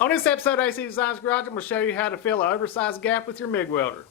On this episode of AC Design's Garage, I'm going to show you how to fill an oversized gap with your MIG welder.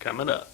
Coming up.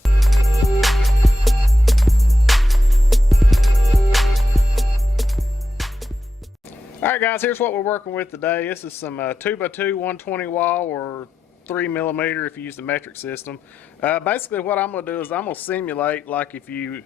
Alright guys, here's what we're working with today. This is some 2x2 120 wall or 3mm if you use the metric system. Basically what I'm going to do is I'm going to simulate like if you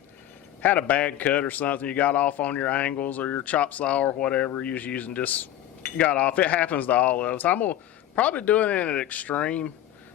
had a bad cut or something, you got off on your angles or your chop saw or whatever you was using, just got off. It happens to all of us. I'm going to probably do it in an extreme.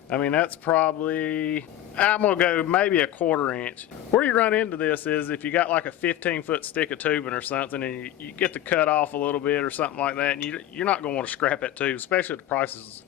I mean, that's probably, I'm going to go maybe a 1/4 inch. Where you run into this is if you got like a 15-foot stick of tubing or something and you get the cut off a little bit or something like that, and you're not going to want to scrap that tube, especially at the prices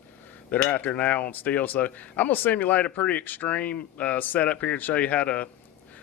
that are out there now on steel. So I'm going to simulate a pretty extreme setup here to show you how to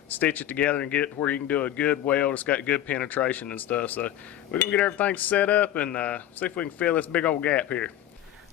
stitch it together and get it to where you can do a good weld. It's got good penetration and stuff. So we're going to get everything set up and see if we can fill this big old gap here.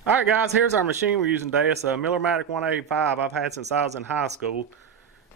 Alright guys, here's our machine we're using today. It's a Millermatic 185 I've had since I was in high school.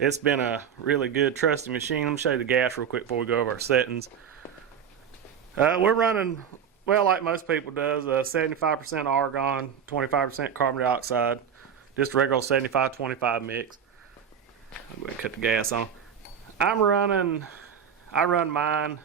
It's been a really good, trusty machine. Let me show you the gas real quick before we go over our settings. We're running, well, like most people does, 75% argon, 25% carbon dioxide. Just a regular 75-25 mix. I'm going to cut the gas on. I run mine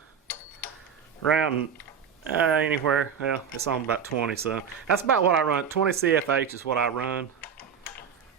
around anywhere. Well, it's on about 20, so that's about what I run. 20 CFH is what I run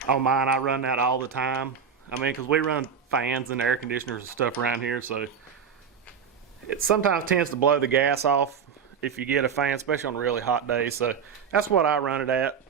on mine. I run that all the time. I mean, because we run fans and air conditioners and stuff around here, so it sometimes tends to blow the gas off if you get a fan, especially on really hot days. So that's what I run it at.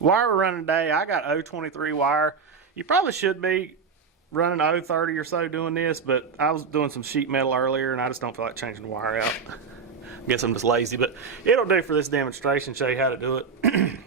Wire we're running today, I got 023 wire. You probably should be running 030 or so doing this, but I was doing some sheet metal earlier and I just don't feel like changing the wire out. I guess I'm just lazy, but it'll do for this demonstration, show you how to do it.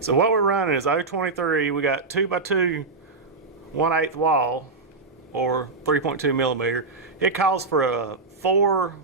So what we're running is 023. We got 2x2 1/8 wall or 3.2mm. It calls for a 4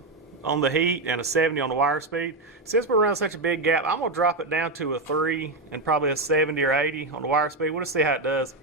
on the heat and a 70 on the wire speed. Since we're running such a big gap, I'm gonna drop it down to a 3 and probably a 70 or 80 on the wire speed. We'll just see how it does.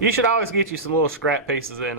You should always get you some little scrap pieces in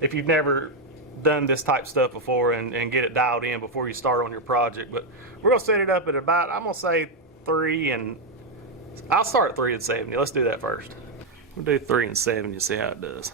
if you've never done this type stuff before and get it dialed in before you start on your project. But we're gonna set it up at about, I'm gonna say 3, and I'll start at 3 and 70. Let's do that first. We'll do 3 and 70 and see how it does.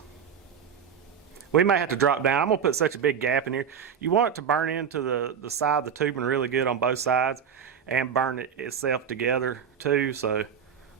We may have to drop down. I'm gonna put such a big gap in here. You want it to burn into the side of the tubing really good on both sides and burn it itself together too. So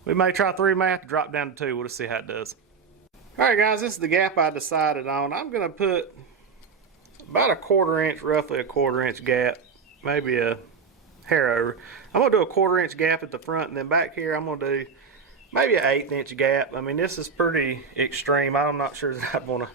we may try 3, we may have to drop down to 2. We'll just see how it does. Alright guys, this is the gap I decided on. I'm gonna put about a 1/4 inch, roughly a 1/4 inch gap, maybe a hair over. I'm gonna do a 1/4 inch gap at the front, and then back here I'm gonna do maybe an 1/8 inch gap. I mean, this is pretty extreme. I'm not sure that I'd wanna,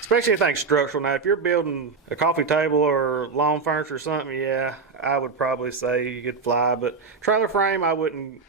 especially anything structural. Now, if you're building a coffee table or lawn furniture or something, yeah, I would probably say you could fly. But trailer frame, I wouldn't.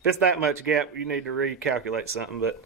If it's that much gap, you need to recalculate something. But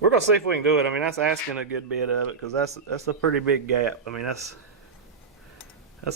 we're gonna see if we can do it. I mean, that's asking a good bit of it because that's a pretty big gap. I mean, that's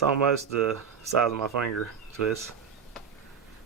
almost the size of my finger. So it's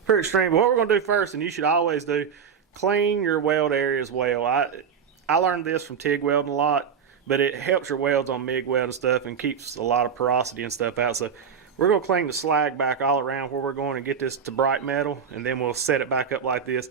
pretty extreme. But what we're gonna do first, and you should always do, clean your weld area as well. I learned this from TIG welding a lot, but it helps your welds on MIG weld and stuff and keeps a lot of porosity and stuff out. So we're going to clean the slag back all around where we're going to get this to bright metal, and then we'll set it back up like this.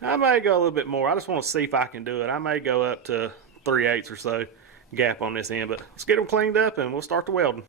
I may go a little bit more. I just want to see if I can do it. I may go up to 3/8 or so gap on this end, but let's get them cleaned up and we'll start the welding.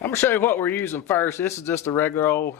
I'm going to show you what we're using first. This is just a regular old,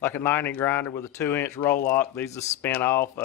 like a 90 grinder with a 2-inch roll lock. These just spin off.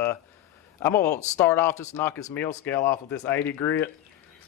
I'm going to start off just knock this mill scale off with this 80 grit.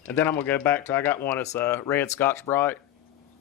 And then I'm going to go back to, I got one that's red Scotch-Brite,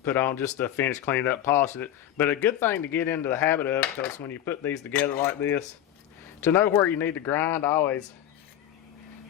put on just to finish cleaning up, polishing it. But a good thing to get into the habit of, because when you put these together like this, to know where you need to grind, I always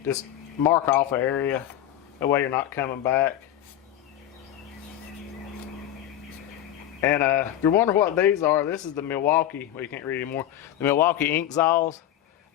just mark off an area. That way you're not coming back. And if you're wondering what these are, this is the Milwaukee, well you can't read anymore, the Milwaukee ink saws.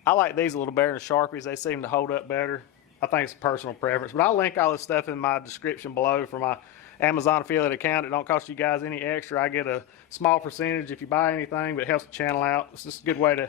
I like these a little better than Sharpies. They seem to hold up better. I think it's a personal preference, but I'll link all this stuff in my description below for my Amazon affiliate account. It don't cost you guys any extra. I get a small percentage if you buy anything, but it helps the channel out. It's just a good way to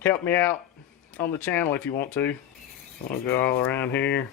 help me out on the channel if you want to. I'll go all around here.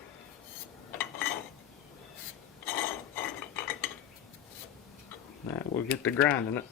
Now we'll get to grinding it.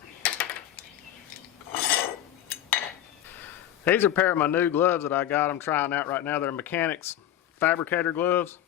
These are a pair of my new gloves that I got. I'm trying out right now. They're mechanics fabricator gloves.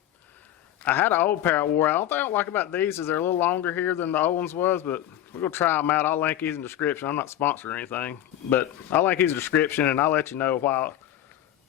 I had an old pair I wore. I don't think I like about these is they're a little longer here than the old ones was, but we're gonna try them out. I'll link these in the description. I'm not sponsored or anything, but I'll link these in the description and I'll let you know while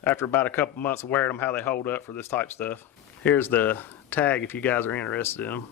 after about a couple months of wearing them how they hold up for this type of stuff. Here's the tag if you guys are interested in them.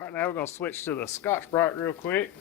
Alright, now we're going to switch to the Scotch-Brite real quick.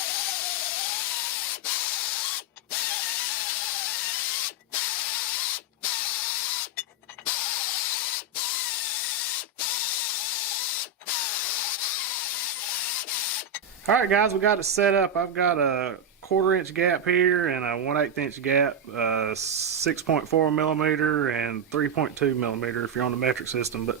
Alright guys, we got it set up. I've got a 1/4 inch gap here and a 1/8 inch gap, 6.4 millimeter and 3.2 millimeter if you're on the metric system. But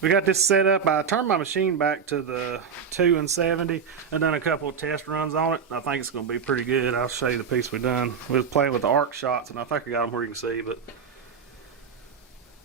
we got this set up. I turned my machine back to the 2 and 70. I've done a couple of test runs on it. I think it's going to be pretty good. I'll show you the piece we done. We was playing with the arc shots and I think I got them where you can see, but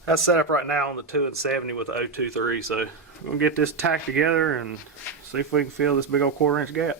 that's set up right now on the 2 and 70 with the 023. So we're going to get this tacked together and see if we can fill this big old 1/4 inch gap.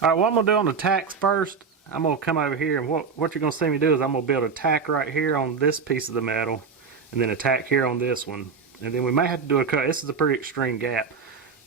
Alright, what I'm going to do on the tacks first, I'm going to come over here and what you're going to see me do is I'm going to build a tack right here on this piece of the metal and then a tack here on this one. And then we may have to do a cut. This is a pretty extreme gap.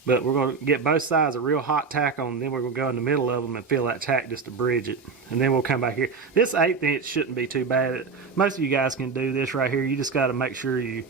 But we're going to get both sides a real hot tack on, and then we're going to go in the middle of them and fill that tack just to bridge it. And then we'll come back here. This 1/8 inch shouldn't be too bad. Most of you guys can do this right here. You just got to make sure you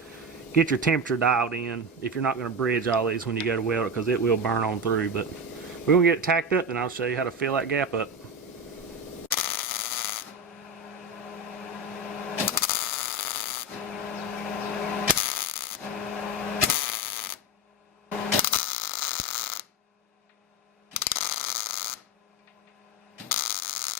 get your temperature dialed in if you're not going to bridge all these when you go to weld it, because it will burn on through. But we're going to get it tacked up and I'll show you how to fill that gap up.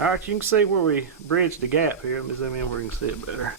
Alright, you can see where we bridged the gap here. Let me zoom in where you can see it better.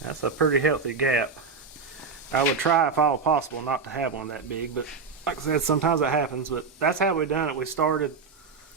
That's a pretty healthy gap. I would try if all possible not to have one that big, but like I said, sometimes it happens. But that's how we done it. We started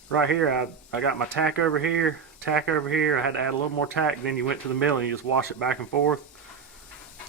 right here. I got my tack over here, tack over here. I had to add a little more tack. Then you went to the mill and you just wash it back and forth.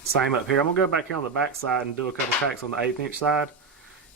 Same up here. I'm going to go back here on the back side and do a couple tacks on the 1/8 inch side.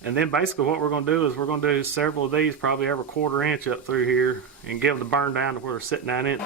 And then basically what we're going to do is we're going to do several of these, probably every 1/4 inch up through here, and give them the burn down to where they're sitting down in.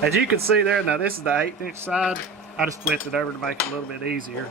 As you can see there, now this is the 1/8 inch side. I just flipped it over to make it a little bit easier.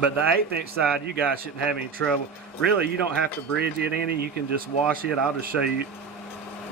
But the 1/8 inch side, you guys shouldn't have any trouble. Really, you don't have to bridge it any. You can just wash it. I'll just show you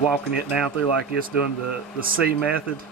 walking it down through like this, doing the C method.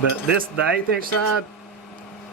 But this, the 1/8 inch side,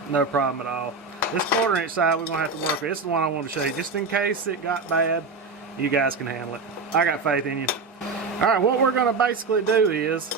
no problem at all. This 1/4 inch side, we're going to have to work with. This is the one I want to show you. Just in case it got bad, you guys can handle it. I got faith in you. Alright, what we're going to basically do is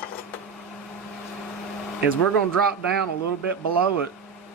we're going to drop down a little bit below it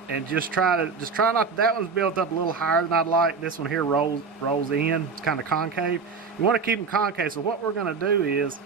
and just try not, that one's built up a little higher than I'd like. This one here rolls in, it's kind of concave. You want to keep them concave, so what we're going to do is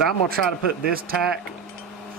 I'm going to try to put this tack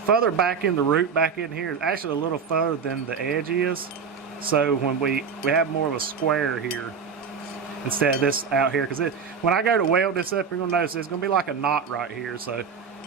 further back in the root, back in here, actually a little further than the edge is, so when we have more of a square here instead of this out here, because when I go to weld this up, you're going to notice it's going to be like a knot right here. So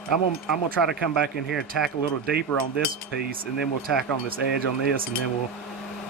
I'm gonna try to come back in here and tack a little deeper on this piece, and then we'll tack on this edge on this, and then we'll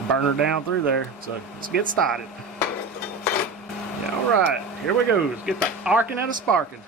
burn her down through there. So let's get started. Yeah, all right, here we go. Let's get the arcing and the sparking.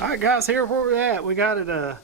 Alright guys, here where we're at. We got it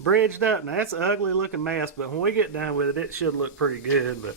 bridged up. Now that's an ugly looking mess, but when we get done with it, it should look pretty good. But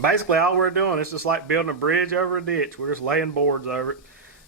basically all we're doing is just like building a bridge over a ditch. We're just laying boards over it,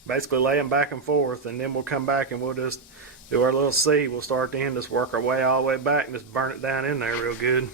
basically laying back and forth, and then we'll come back and we'll just do our little C. We'll start at the end, just work our way all the way back and just burn it down in there real good.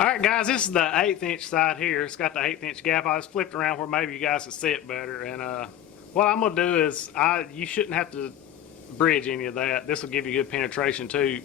Alright guys, this is the 1/8 inch side here. It's got the 1/8 inch gap. I just flipped around where maybe you guys can see it better. And what I'm going to do is, you shouldn't have to bridge any of that. This will give you good penetration too.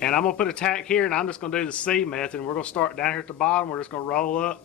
And I'm going to put a tack here, and I'm just going to do the C method. And we're going to start down here at the bottom. We're just going to roll up,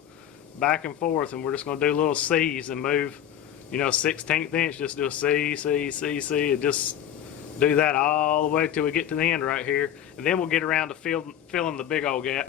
back and forth, and we're just going to do little C's and move, 1/16 inch. Just do a C, C, C, C, and just do that all the way till we get to the end right here. And then we'll get around to filling the big old gap.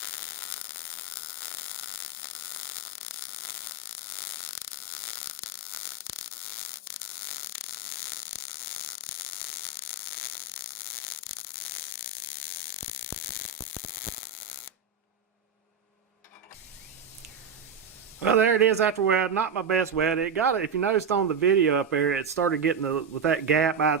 Well, there it is after weld. Not my best weld. It got it. If you noticed on the video up there, it started getting with that gap. I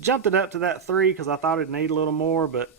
jumped it up to that 3 because I thought it'd need a little more, but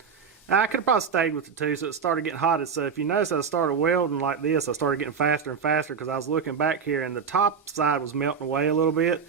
I could have probably stayed with the 2, so it started getting hot. So if you notice, I started welding like this. I started getting faster and faster because I was looking back here, and the top side was melting away a little bit.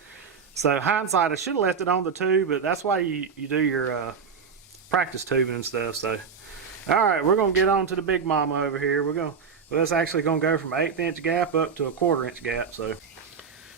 So hindsight, I should have left it on the 2, but that's why you do your practice tubing and stuff. So, all right, we're gonna get on to the big mama over here. Well, it's actually going to go from 1/8 inch gap up to a 1/4 inch gap. So,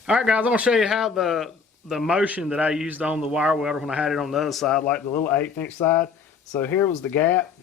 all right, guys, I'm going to show you how the motion that I used on the wire welder when I had it on the other side, like the little 1/8 inch side. So here was the gap,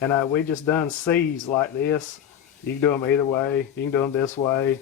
and we just done C's like this. You can do them either way. You can do them this way.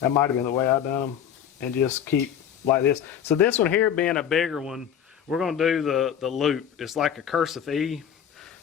That might have been the way I done them, and just keep like this. So this one here being a bigger one, we're going to do the loop. It's like a cursive E.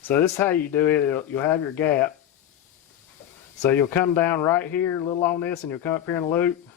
So this is how you do it. You'll have your gap. So you'll come down right here a little on this, and you'll come up here in a loop.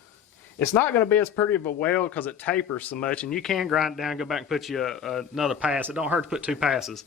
It's not going to be as pretty of a weld because it tapers so much, and you can grind it down and go back and put you another pass. It don't hurt to put 2 passes.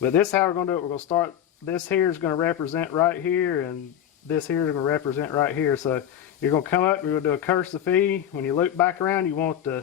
But this is how we're going to do it. We're going to start, this here is going to represent right here, and this here is going to represent right here. So you're going to come up, you're going to do a cursive E. When you loop back around, you want to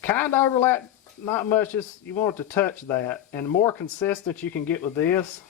kind of overlap, not much, just you want it to touch that. And the more consistent you can get with this,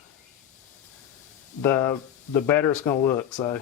the better it's going to look. So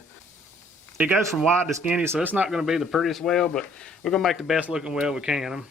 it goes from wide to skinny, so it's not going to be the prettiest weld, but we're going to make the best looking weld we can. I'm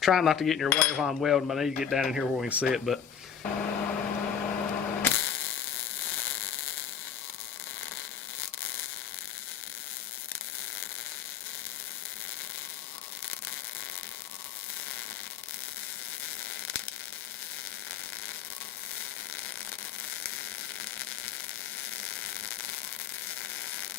trying not to get in your way while I'm welding, but I need to get down in here where we can see it. But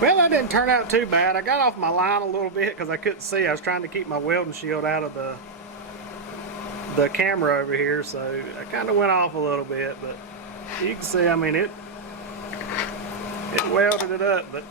well, that didn't turn out too bad. I got off my line a little bit because I couldn't see. I was trying to keep my welding shield out of the camera over here, so I kind of went off a little bit. But you can see, I mean, it welded it up. But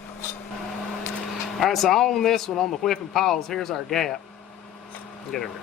all right, so on this one, on the whip and pause, here's our gap. Get over here.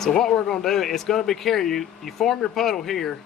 So what we're going to do, it's going to be carry. You form your puddle here,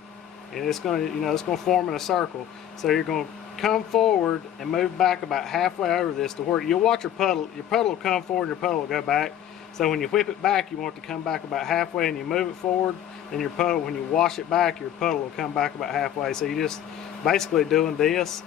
and it's going to, it's going to form in a circle. So you're going to come forward and move back about halfway over this to where you'll watch your puddle will come forward and your puddle will go back. So when you whip it back, you want it to come back about halfway, and you move it forward, and your puddle, when you wash it back, your puddle will come back about halfway. So you're just basically doing this.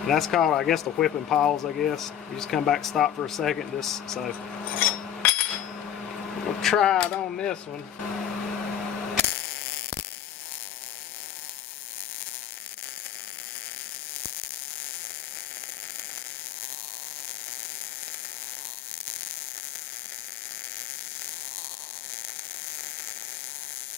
And that's called, I guess, the whip and pause, I guess. You just come back, stop for a second, just so. We'll try it on this one.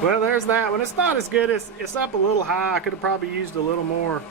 Well, there's that one. It's not as good. It's up a little high. I could have probably used a little more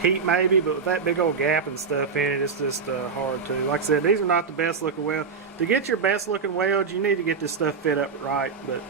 heat maybe, but with that big old gap and stuff in it, it's just hard to. Like I said, these are not the best looking weld. To get your best looking weld, you need to get this stuff fit up right, but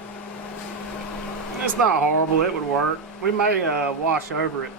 It's not horrible, it would work. We may wash over it.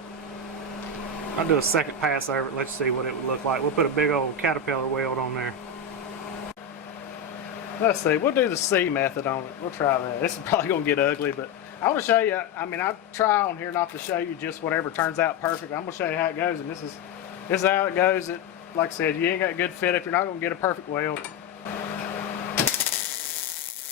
I'll do a second pass over it, let's see what it would look like. We'll put a big old caterpillar weld on there. Let's see, we'll do the C method on it. We'll try that. This is probably gonna get ugly, but I want to show you, I mean, I try on here not to show you just whatever turns out perfect. I'm gonna show you how it goes, and this is how it goes. Like I said, you ain't got a good fit if you're not gonna get a perfect weld.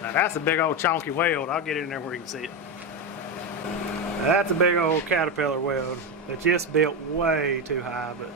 Now that's a big old chonky weld. I'll get in there where you can see it. Now that's a big old caterpillar weld that just built way too high, but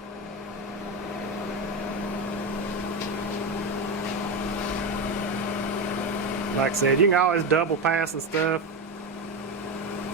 like I said, you can always double pass and stuff.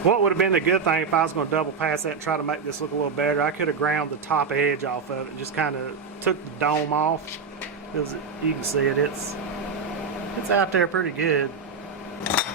What would have been the good thing if I was going to double pass that and try to make this look a little better, I could have ground the top edge off of it and just kind of took the dome off. Because you can see it, it's out there pretty good.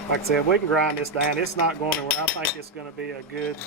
Like I said, we can grind this down. It's not going anywhere. I think it's going to be a good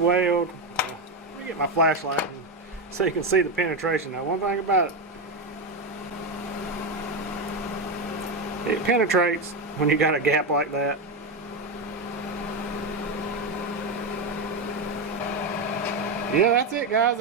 weld. Let me get my flashlight so you can see the penetration. Now, one thing about it penetrates when you got a gap like that. Yeah, that's it, guys.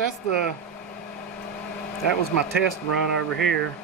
That was my test run over here.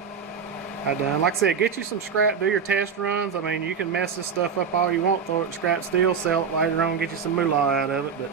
I done. Like I said, get you some scrap, do your test runs. I mean, you can mess this stuff up all you want, throw it in scrap steel, sell it later on, get you some moolah out of it. But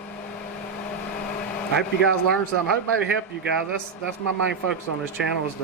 I hope you guys learned something. I hope maybe help you guys. That's my main focus on this channel is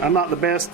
I'm not the best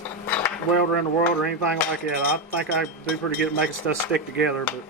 welder in the world or anything like that. I think I do pretty good at making stuff stick together, but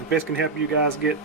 if this can help you guys get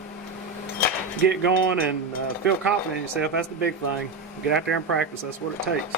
going and feel confident in yourself, that's the big thing. Get out there and practice. That's what it takes.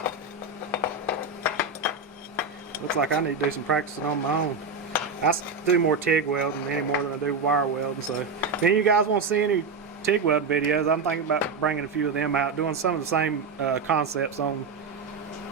Looks like I need to do some practicing on my own. I do more TIG welding anymore than I do wire welding. So if any of you guys want to see any TIG welding videos, I'm thinking about bringing a few of them out, doing some of the same concepts on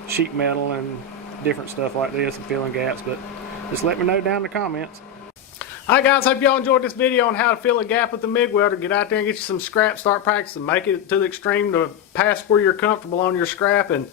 sheet metal and different stuff like this and filling gaps. But just let me know down in the comments. Alright guys, hope y'all enjoyed this video on how to fill a gap with the MIG welder. Get out there and get you some scrap, start practicing, make it to the extreme to pass where you're comfortable on your scrap, and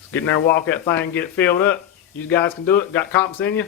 just get in there and walk that thing, get it filled up. You guys can do it, got confidence in you.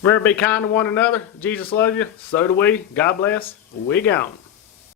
Remember, be kind to one another. Jesus loves you, so do we. God bless. We gone.